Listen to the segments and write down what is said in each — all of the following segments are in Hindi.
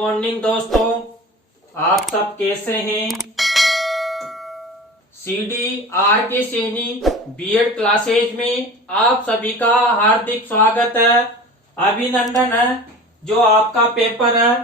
मॉर्निंग दोस्तों, आप सब कैसे हैं। CDRK सैनी बीएड क्लासेज में आप सभी का हार्दिक स्वागत है, अभिनंदन है। जो आपका पेपर है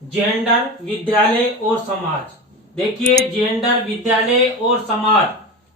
जेंडर, विद्यालय और समाज। देखिए, जेंडर, विद्यालय और समाज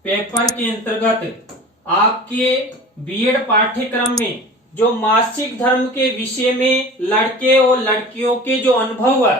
पेपर के अंतर्गत आपके बीएड पाठ्यक्रम में जो मासिक धर्म के विषय में लड़के और लड़कियों के जो अनुभव है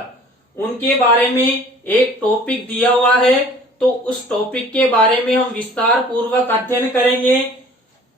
उनके बारे में एक टॉपिक दिया हुआ है। तो उस टॉपिक के बारे में हम विस्तार पूर्वक अध्ययन करेंगे।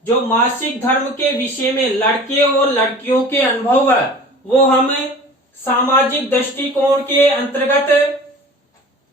जो मासिक धर्म के विषय में लड़के और लड़कियों के अनुभव है वो हम सामाजिक दृष्टिकोण के अंतर्गत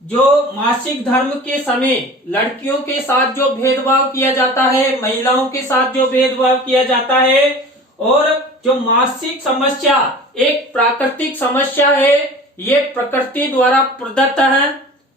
जो मासिक धर्म के समय लड़कियों के साथ जो भेदभाव किया जाता है, महिलाओं के साथ जो भेदभाव किया जाता है, और जो मासिक समस्या एक प्राकृतिक समस्या है, ये प्रकृति द्वारा प्रदत्त है।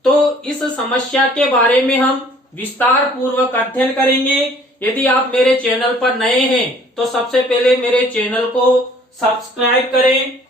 तो इस समस्या के बारे में हम विस्तार पूर्वक अध्ययन करेंगे। यदि आप मेरे चैनल पर नए हैं तो सबसे पहले मेरे चैनल को सब्सक्राइब करें।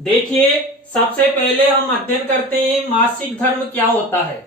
देखिए, सबसे पहले हम अध्ययन करते हैं मासिक धर्म क्या होता है।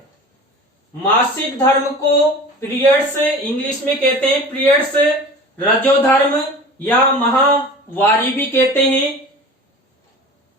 मासिक धर्म को पीरियड्स इंग्लिश में कहते हैं, पीरियड्स, रजोधर्म या माहवारी भी कहते हैं।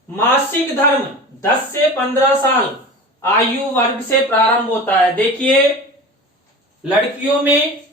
मासिक धर्म 10 से 15 साल आयु वर्ग से प्रारंभ होता है। देखिए, लड़कियों में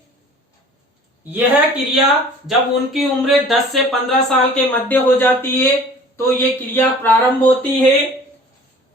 यह क्रिया जब उनकी उम्र 10 से 15 साल के मध्य हो जाती है तो ये क्रिया प्रारंभ होती है।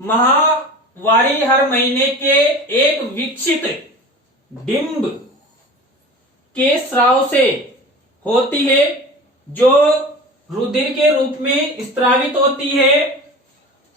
माहवारी हर महीने के एक विकसित डिंब के स्राव से होती है जो रुधिर के रूप में स्त्रावित होती है।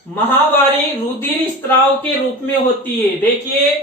माहवारी रुधिर स्त्राव के रूप में होती है। देखिए,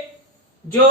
जो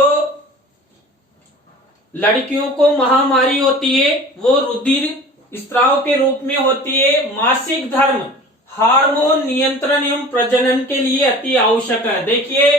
लड़कियों को महामारी होती है वो रुधिर स्त्राव के रूप में होती है। मासिक धर्म हार्मोन नियंत्रण एवं प्रजनन के लिए अति आवश्यक है। देखिए,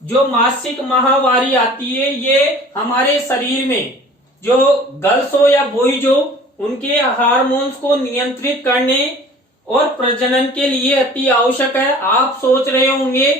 जो मासिक माहवारी आती है ये हमारे शरीर में जो गर्ल्स हो या बॉयज हो उनके हार्मोन्स को नियंत्रित करने और प्रजनन के लिए अति आवश्यक है। आप सोच रहे होंगे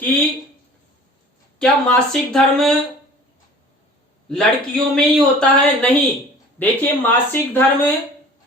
कि क्या मासिक धर्म लड़कियों में ही होता है? नहीं। देखिए, मासिक धर्म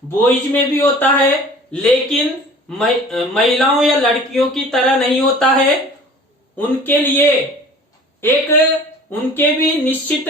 बॉयज में भी होता है लेकिन महिलाओं या लड़कियों की तरह नहीं होता है। उनके लिए उनके भी निश्चित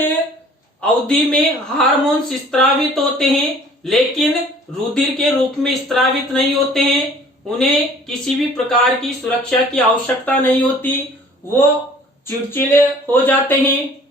अवधि में हार्मोन्स स्त्रावित होते हैं लेकिन रुधिर के रूप में स्त्रावित नहीं होते हैं। उन्हें किसी भी प्रकार की सुरक्षा की आवश्यकता नहीं होती, वो चिड़चिड़े हो जाते हैं।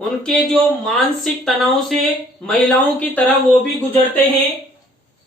उनके जो मानसिक तनाव से महिलाओं की तरह वो भी गुजरते हैं।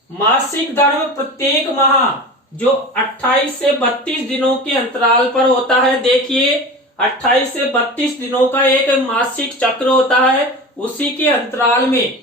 मासिक धर्म प्रत्येक माह जो 28 से 32 दिनों के अंतराल पर होता है। देखिए, 28 से 32 दिनों का एक मासिक चक्र होता है, उसी के अंतराल में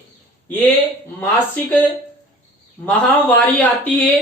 ये मासिक माहवारी आती है।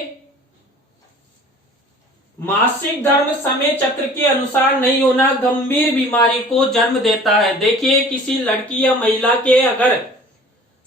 मासिक धर्म समय चक्र के अनुसार नहीं होना गंभीर बीमारी को जन्म देता है। देखिए, किसी लड़की या महिला के अगर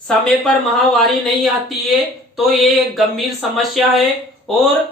समय पर माहवारी नहीं आती है तो ये एक गंभीर समस्या है और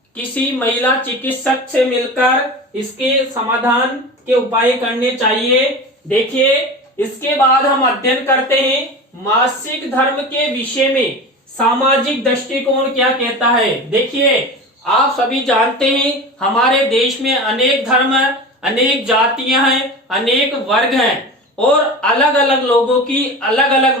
किसी महिला चिकित्सक से मिलकर इसके समाधान के उपाय करने चाहिए। देखिए, इसके बाद हम अध्ययन करते हैं मासिक धर्म के विषय में सामाजिक दृष्टिकोण क्या कहता है। देखिए, आप सभी जानते हैं हमारे देश में अनेक धर्म है, अनेक जातियां हैं, अनेक वर्ग हैं और अलग अलग लोगों की अलग अलग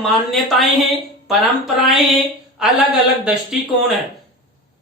मान्यताएं हैं, परंपराएं हैं, अलग अलग दृष्टिकोण है।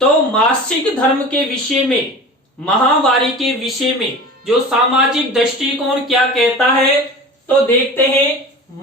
तो मासिक धर्म के विषय में, माहवारी के विषय में जो सामाजिक दृष्टिकोण क्या कहता है तो देखते हैं।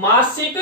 मासिक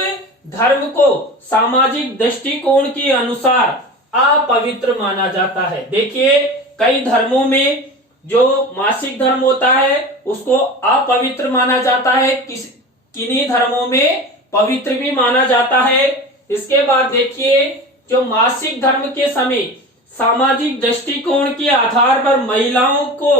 धर्म को सामाजिक दृष्टिकोण के अनुसार अपवित्र माना जाता है। देखिए, कई धर्मों में जो मासिक धर्म होता है उसको अपवित्र माना जाता है, किन्हीं धर्मों में पवित्र भी माना जाता है। इसके बाद देखिए, जो मासिक धर्म के समय सामाजिक दृष्टिकोण के आधार पर महिलाओं को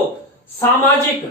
सामाजिक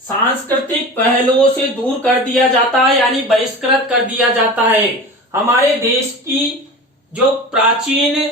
सांस्कृतिक पहलुओं से दूर कर दिया जाता है, यानी बहिष्कृत कर दिया जाता है। हमारे देश की जो प्राचीन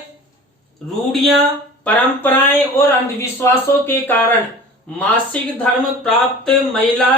रूढ़ियां, परंपराएं और अंधविश्वासों के कारण मासिक धर्म प्राप्त महिला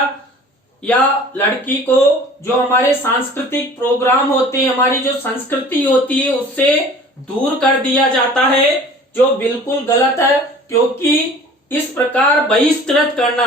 या लड़की को जो हमारे सांस्कृतिक प्रोग्राम होते हैं, हमारी जो संस्कृति होती है, उससे दूर कर दिया जाता है, जो बिल्कुल गलत है। क्योंकि इस प्रकार बहिष्कृत करना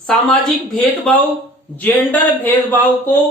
सामाजिक भेदभाव, जेंडर भेदभाव को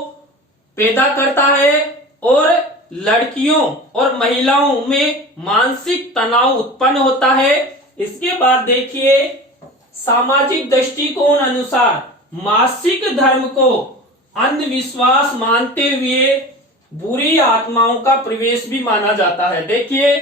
पैदा करता है और लड़कियों और महिलाओं में मानसिक तनाव उत्पन्न होता है। इसके बाद देखिए, सामाजिक दृष्टिकोण अनुसार मासिक धर्म को अंधविश्वास मानते हुए बुरी आत्माओं का प्रवेश भी माना जाता है। देखिए,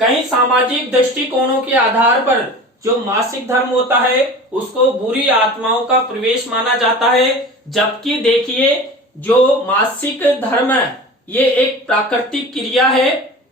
कई सामाजिक दृष्टिकोणों के आधार पर जो मासिक धर्म होता है उसको बुरी आत्माओं का प्रवेश माना जाता है, जबकि देखिए जो मासिक धर्म है ये एक प्राकृतिक क्रिया है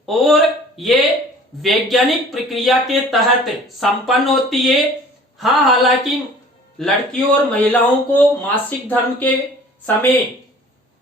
और ये वैज्ञानिक प्रक्रिया के तहत संपन्न होती है। हाँ, हालांकि लड़कियों और महिलाओं को मासिक धर्म के समय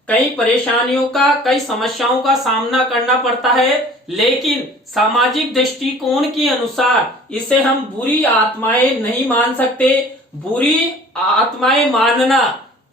कई परेशानियों का, कई समस्याओं का सामना करना पड़ता है, लेकिन सामाजिक दृष्टिकोण के अनुसार इसे हम बुरी आत्माएं नहीं मान सकते। बुरी आत्माएं मानना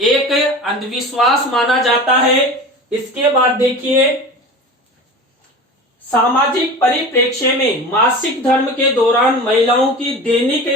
एक अंधविश्वास माना जाता है। इसके बाद देखिए, सामाजिक परिप्रेक्ष्य में मासिक धर्म के दौरान महिलाओं की दैनिक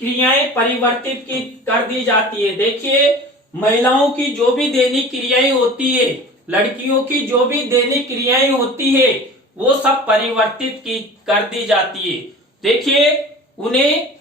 क्रियाएं परिवर्तित कर दी जाती है। देखिए, महिलाओं की जो भी दैनिक क्रियाएं होती है, लड़कियों की जो भी दैनिक क्रियाएं होती है, वो सब परिवर्तित कर दी जाती है। देखिए, उन्हें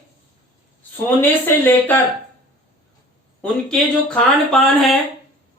सोने से लेकर उनके जो खान पान है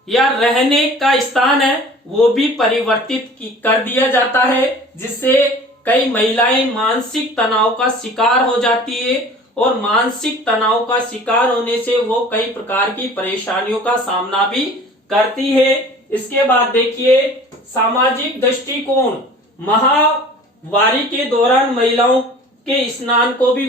या रहने का स्थान है वो भी परिवर्तित कर दिया जाता है, जिससे कई महिलाएं मानसिक तनाव का शिकार हो जाती है और मानसिक तनाव का शिकार होने से वो कई प्रकार की परेशानियों का सामना भी करती है। इसके बाद देखिए, सामाजिक दृष्टिकोण माहवारी के दौरान महिलाओं के स्नान को भी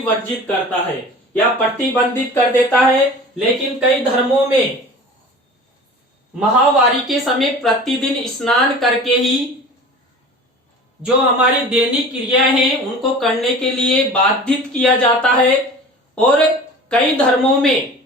वर्जित करता है या प्रतिबंधित कर देता है, लेकिन कई धर्मों में माहवारी के समय प्रतिदिन स्नान करके ही जो हमारी दैनिक क्रियाएं हैं उनको करने के लिए बाधित किया जाता है। और कई धर्मों में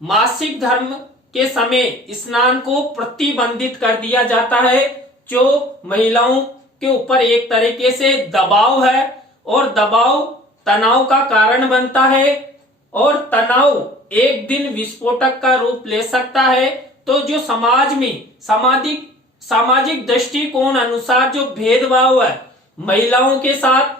मासिक धर्म के समय स्नान को प्रतिबंधित कर दिया जाता है, जो महिलाओं के ऊपर एक तरीके से दबाव है और दबाव तनाव का कारण बनता है और तनाव एक दिन विस्फोटक का रूप ले सकता है। तो जो समाज में सामाजिक दृष्टिकोण अनुसार जो भेदभाव है महिलाओं के साथ,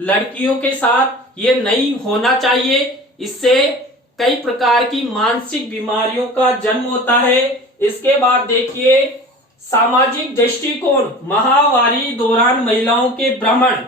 लड़कियों के साथ, ये नहीं होना चाहिए। इससे कई प्रकार की मानसिक बीमारियों का जन्म होता है। इसके बाद देखिए, सामाजिक दृष्टिकोण माहवारी दौरान महिलाओं के भ्रमण,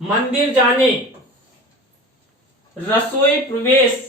मंदिर जाने, रसोई प्रवेश,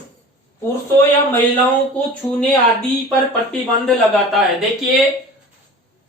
पुरुषों या महिलाओं को छूने आदि पर प्रतिबंध लगाता है। देखिए,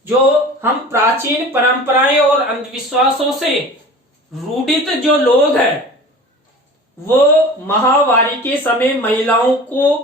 जो हम प्राचीन परंपराएं और अंधविश्वासों से रूढ़ित जो लोग हैं वो माहवारी के समय महिलाओं को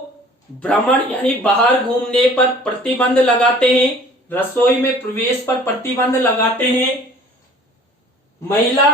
भ्रमण यानी बाहर घूमने पर प्रतिबंध लगाते हैं, रसोई में प्रवेश पर प्रतिबंध लगाते हैं, महिला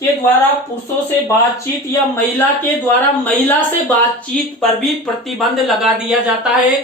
के द्वारा पुरुषों से बातचीत या महिला के द्वारा महिला से बातचीत पर भी प्रतिबंध लगा दिया जाता है।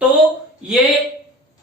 तो ये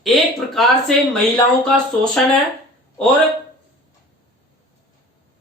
एक प्रकार से महिलाओं का शोषण है और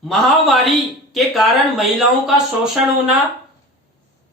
माहवारी के कारण महिलाओं का शोषण होना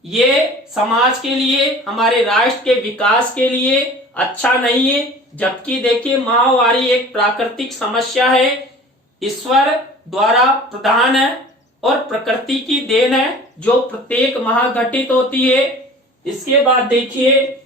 ये समाज के लिए, हमारे राष्ट्र के विकास के लिए अच्छा नहीं है। जबकि देखिए, माहवारी एक प्राकृतिक समस्या है, ईश्वर द्वारा प्रदान है और प्रकृति की देन है जो प्रत्येक माह घटित होती है। इसके बाद देखिए,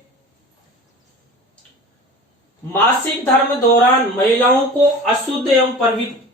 मासिक धर्म दौरान महिलाओं को अशुद्ध एवं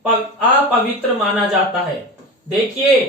अपवित्र माना जाता है। देखिए,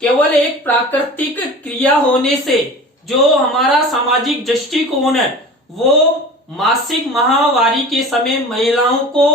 केवल एक प्राकृतिक क्रिया होने से जो हमारा सामाजिक दृष्टिकोण है वो मासिक माहवारी के समय महिलाओं को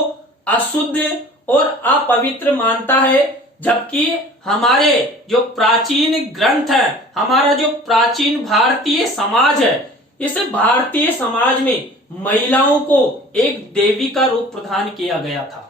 अशुद्ध और अपवित्र मानता है, जबकि हमारे जो प्राचीन ग्रंथ है, हमारा जो प्राचीन भारतीय समाज है, इस भारतीय समाज में महिलाओं को एक देवी का रूप प्रदान किया गया था।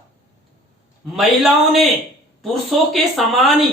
महिलाओं ने पुरुषों के समान ही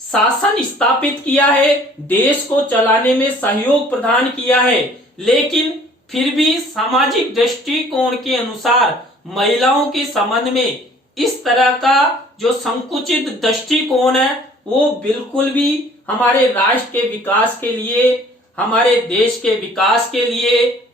शासन स्थापित किया है, देश को चलाने में सहयोग प्रदान किया है, लेकिन फिर भी सामाजिक दृष्टिकोण के अनुसार महिलाओं के संबंध में इस तरह का जो संकुचित दृष्टिकोण है वो बिल्कुल भी हमारे राष्ट्र के विकास के लिए, हमारे देश के विकास के लिए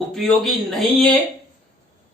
उपयोगी नहीं है।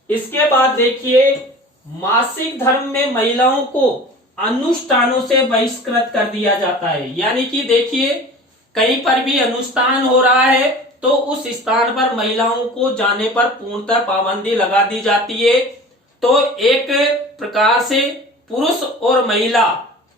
इसके बाद देखिए, मासिक धर्म में महिलाओं को अनुष्ठानों से बहिष्कृत कर दिया जाता है। यानी कि देखिए, कहीं पर भी अनुष्ठान हो रहा है तो उस स्थान पर महिलाओं को जाने पर पूर्णतः पाबंदी लगा दी जाती है। तो एक प्रकार से पुरुष और महिला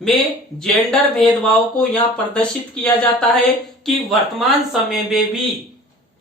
में जेंडर भेदभाव को यहाँ प्रदर्शित किया जाता है कि वर्तमान समय में भी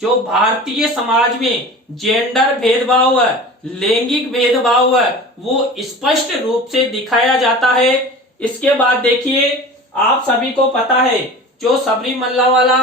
जो भारतीय समाज में जेंडर भेदभाव है, लैंगिक भेदभाव है, वो स्पष्ट रूप से दिखाया जाता है। इसके बाद देखिए, आप सभी को पता है जो सबरीमल्ला वाला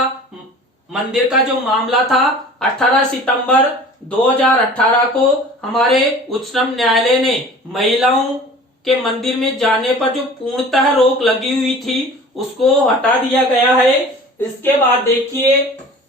मंदिर का जो मामला था, 18 सितंबर 2018 को हमारे उच्चतम न्यायालय ने महिलाओं के मंदिर में जाने पर जो पूर्णतः रोक लगी हुई थी उसको हटा दिया गया है। इसके बाद देखिए,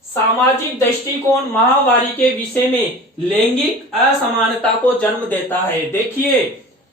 सामाजिक दृष्टिकोण माहवारी के विषय में लैंगिक असमानता को जन्म देता है। देखिए,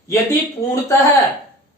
यदि पूर्णतः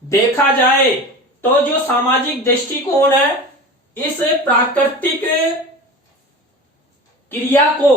देखा जाए तो जो सामाजिक दृष्टिकोण है इस प्राकृतिक क्रिया को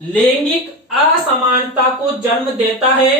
लैंगिक असमानता को जन्म देता है।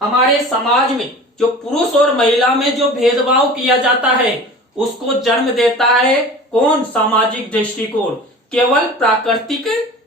हमारे समाज में जो पुरुष और महिला में जो भेदभाव किया जाता है उसको जन्म देता है कौन? सामाजिक दृष्टिकोण, केवल प्राकृतिक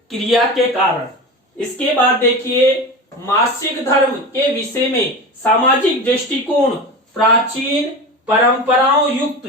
क्रिया के कारण। इसके बाद देखिए, मासिक धर्म के विषय में सामाजिक दृष्टिकोण प्राचीन परंपराओं युक्त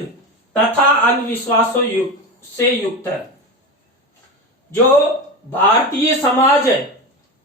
तथा अंधविश्वासों से युक्त है। जो भारतीय समाज है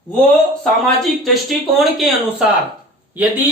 वो सामाजिक दृष्टिकोण के अनुसार यदि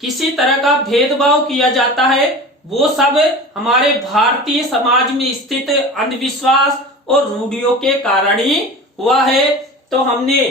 किसी तरह का भेदभाव किया जाता है वो सब हमारे भारतीय समाज में स्थित अंधविश्वास और रूढ़ियों के कारण ही हुआ है। तो हमने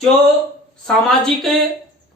जो सामाजिक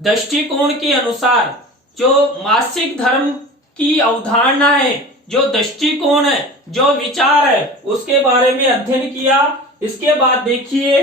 दृष्टिकोण के अनुसार जो मासिक धर्म की अवधारणा है, जो दृष्टिकोण है, जो विचार है, उसके बारे में अध्ययन किया। इसके बाद देखिए,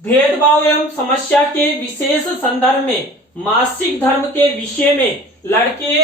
भेदभाव एवं समस्या के विशेष संदर्भ में मासिक धर्म के विषय में लड़के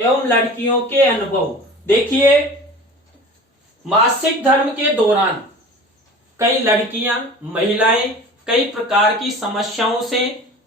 एवं लड़कियों के अनुभव। देखिए, मासिक धर्म के दौरान कई लड़कियां, महिलाएं कई प्रकार की समस्याओं से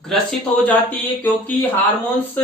ग्रसित हो जाती है क्योंकि हार्मोन्स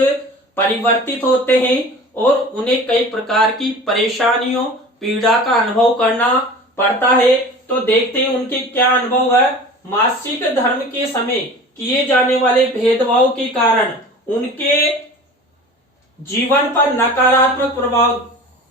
परिवर्तित होते हैं और उन्हें कई प्रकार की परेशानियों, पीड़ा का अनुभव करना पड़ता है। तो देखते हैं उनके क्या अनुभव है। मासिक धर्म के समय किए जाने वाले भेदभाव के कारण उनके जीवन पर नकारात्मक प्रभाव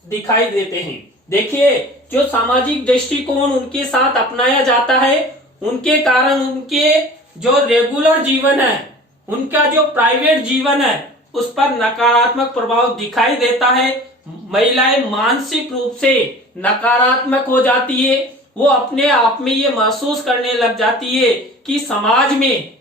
दिखाई देते हैं। देखिए, जो सामाजिक दृष्टिकोण उनके साथ अपनाया जाता है उनके कारण उनके जो रेगुलर जीवन है, उनका जो प्राइवेट जीवन है उस पर नकारात्मक प्रभाव दिखाई देता है। महिलाएं मानसिक रूप से नकारात्मक हो जाती है, वो अपने आप में ये महसूस करने लग जाती है कि समाज में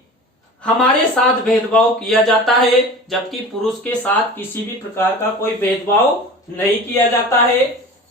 हमारे साथ भेदभाव किया जाता है, जबकि पुरुष के साथ किसी भी प्रकार का कोई भेदभाव नहीं किया जाता है।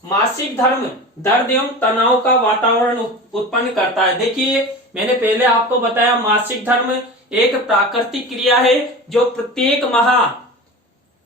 मासिक धर्म दर्द एवं तनाव का वातावरण उत्पन्न करता है। देखिए, मैंने पहले आपको बताया मासिक धर्म एक प्राकृतिक क्रिया है जो प्रत्येक माह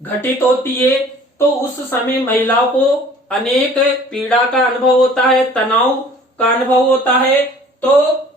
घटित होती है। तो उस समय महिलाओं को अनेक पीड़ा का अनुभव होता है, तनाव का अनुभव होता है। तो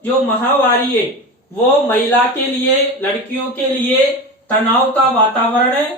जो माहवारी है वो महिला के लिए, लड़कियों के लिए तनाव का वातावरण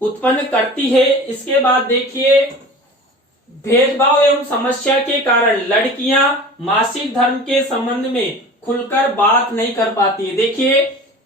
उत्पन्न करती है। इसके बाद देखिए, भेदभाव एवं समस्या के कारण लड़कियां मासिक धर्म के संबंध में खुलकर बात नहीं कर पाती है। देखिए,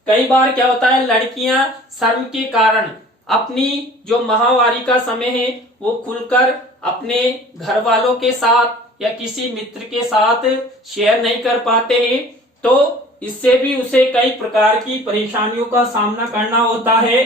कई बार क्या होता है, लड़कियां शर्म के कारण अपनी जो माहवारी का समय है वो खुलकर अपने घर वालों के साथ या किसी मित्र के साथ शेयर नहीं कर पाते हैं। तो इससे भी उसे कई प्रकार की परेशानियों का सामना करना होता है।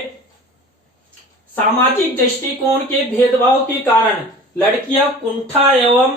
सामाजिक दृष्टिकोण के भेदभाव के कारण लड़कियां कुंठा एवं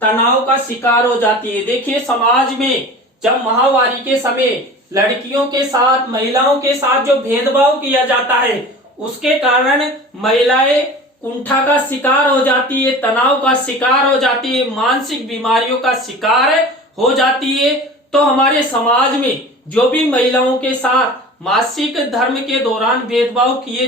तनाव का शिकार हो जाती है। देखिए, समाज में जब माहवारी के समय लड़कियों के साथ, महिलाओं के साथ जो भेदभाव किया जाता है, उसके कारण महिलाएं कुंठा का शिकार हो जाती है, तनाव का शिकार हो जाती है, मानसिक बीमारियों का शिकार हो जाती है। तो हमारे समाज में जो भी महिलाओं के साथ मासिक धर्म के दौरान भेदभाव किए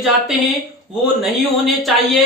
जाते हैं वो नहीं होने चाहिए,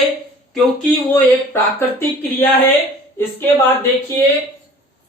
क्योंकि वो एक प्राकृतिक क्रिया है। इसके बाद देखिए,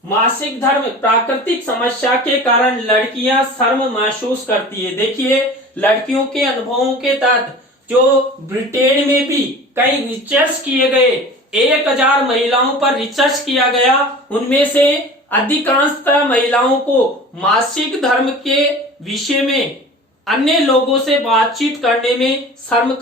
मासिक धर्म प्राकृतिक समस्या के कारण लड़कियां शर्म महसूस करती है। देखिए, लड़कियों के अनुभवों के तहत जो ब्रिटेन में भी कई रिसर्च किए गए, 1000 महिलाओं पर रिसर्च किया गया, उनमें से अधिकांशतः महिलाओं को मासिक धर्म के विषय में अन्य लोगों से बातचीत करने में शर्म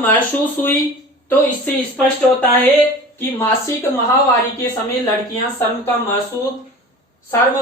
महसूस हुई। तो इससे स्पष्ट होता है कि मासिक माहवारी के समय लड़कियां शर्म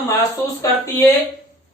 महसूस करती है।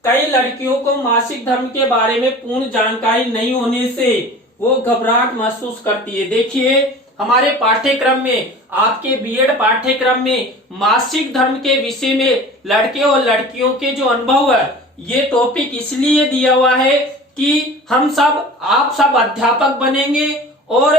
कई लड़कियों को मासिक धर्म के बारे में पूर्ण जानकारी नहीं होने से वो घबराहट महसूस करती है। देखिए, हमारे पाठ्यक्रम में, आपके बीएड पाठ्यक्रम में मासिक धर्म के विषय में लड़के और लड़कियों के जो अनुभव है, ये टॉपिक इसलिए दिया हुआ है कि आप सब अध्यापक बनेंगे और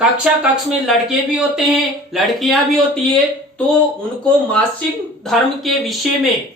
कक्ष में लड़के भी होते हैं, लड़कियां भी होती है, तो उनको मासिक धर्म के विषय में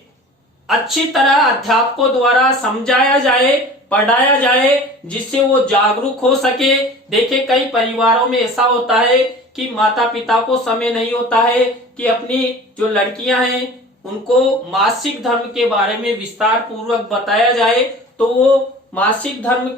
अच्छी तरह अध्यापकों द्वारा समझाया जाए, पढ़ाया जाए, जिससे वो जागरूक हो सके। देखिए, कई परिवारों में ऐसा होता है कि माता पिता को समय नहीं होता है कि अपनी जो लड़कियां हैं उनको मासिक धर्म के बारे में विस्तार पूर्वक बताया जाए, तो वो मासिक धर्म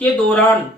के दौरान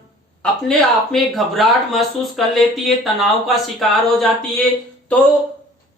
अपने आप में घबराहट महसूस कर लेती है, तनाव का शिकार हो जाती है। तो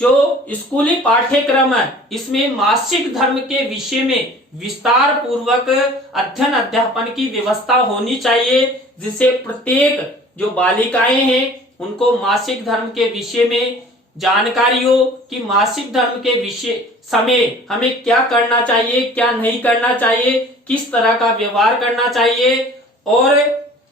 जो स्कूली पाठ्यक्रम है, इसमें मासिक धर्म के विषय में विस्तार पूर्वक अध्ययन अध्यापन की व्यवस्था होनी चाहिए, जिससे प्रत्येक जो बालिकाएं हैं उनको मासिक धर्म के विषय में जानकारी हो कि मासिक धर्म के विषय समय हमें क्या करना चाहिए, क्या नहीं करना चाहिए, किस तरह का व्यवहार करना चाहिए, और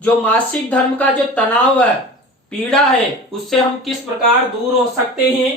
जो मासिक धर्म का जो तनाव है, पीड़ा है, उससे हम किस प्रकार दूर हो सकते हैं।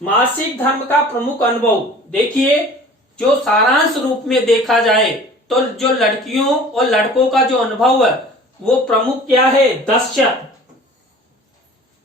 मासिक धर्म का प्रमुख अनुभव, देखिए, जो सारांश रूप में देखा जाए तो जो लड़कियों और लड़कों का जो अनुभव है वो प्रमुख क्या है, दहशत।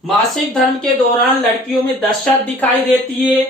मासिक धर्म के दौरान लड़कियों में दहशत दिखाई देती है,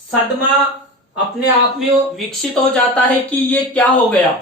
सदमा अपने आप में विकसित हो जाता है कि ये क्या हो गया,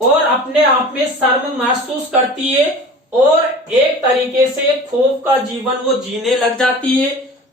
और अपने आप में शर्म महसूस करती है और एक तरीके से खौफ का जीवन वो जीने लग जाती है।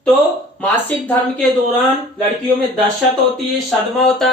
तो मासिक धर्म के दौरान लड़कियों में दहशत होती है, सदमा होता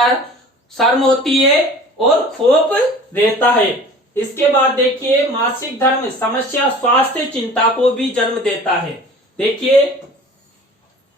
है, शर्म होती है और खौफ रहता है। इसके बाद देखिए, मासिक धर्म समस्या स्वास्थ्य चिंता को भी जन्म देता है। देखिए,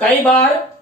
कई बार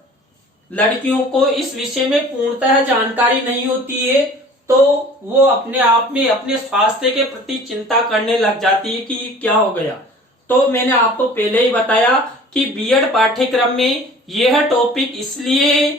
लड़कियों को इस विषय में पूर्णतः जानकारी नहीं होती है, तो वो अपने आप में अपने स्वास्थ्य के प्रति चिंता करने लग जाती है कि क्या हो गया। तो मैंने आपको पहले ही बताया कि बीएड पाठ्यक्रम में यह टॉपिक इसलिए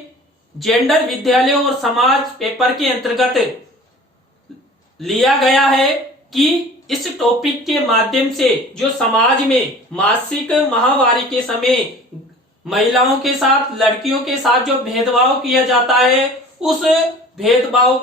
जेंडर विद्यालय और समाज पेपर के अंतर्गत लिया गया है कि इस टॉपिक के माध्यम से जो समाज में मासिक माहवारी के समय महिलाओं के साथ, लड़कियों के साथ जो भेदभाव किया जाता है, उस भेदभाव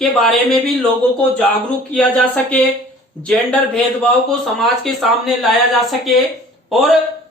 के बारे में भी लोगों को जागरूक किया जा सके, जेंडर भेदभाव को समाज के सामने लाया जा सके और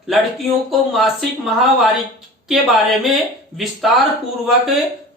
लड़कियों को मासिक माहवारी के बारे में विस्तार पूर्वक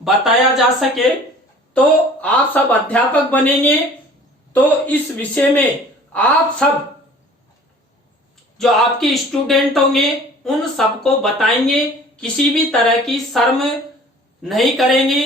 बताया जा सके। तो आप सब अध्यापक बनेंगे तो इस विषय में आप सब जो आपके स्टूडेंट होंगे उन सबको बताएंगे, किसी भी तरह की शर्म नहीं करेंगे।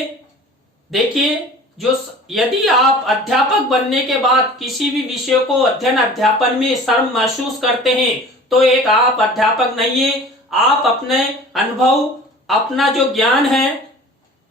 देखिए, जो यदि आप अध्यापक बनने के बाद किसी भी विषय को अध्ययन अध्यापन में शर्म महसूस करते हैं तो एक आप अध्यापक नहीं है। आप अपने अनुभव, अपना जो ज्ञान है,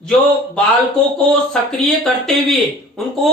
जो बालकों को सक्रिय करते हुए उनको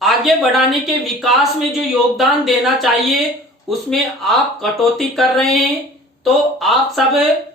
आगे बढ़ाने के विकास में जो योगदान देना चाहिए, उसमें आप कटौती कर रहे हैं। तो आप सब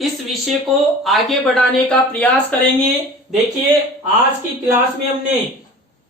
इस विषय को आगे बढ़ाने का प्रयास करेंगे। देखिए, आज की क्लास में हमने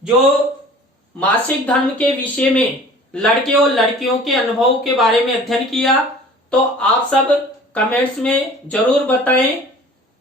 जो मासिक धर्म के विषय में लड़के और लड़कियों के अनुभव के बारे में अध्ययन किया, तो आप सब कमेंट्स में जरूर बताएं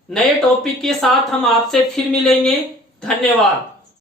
नए टॉपिक के साथ हम आपसे फिर मिलेंगे। धन्यवाद।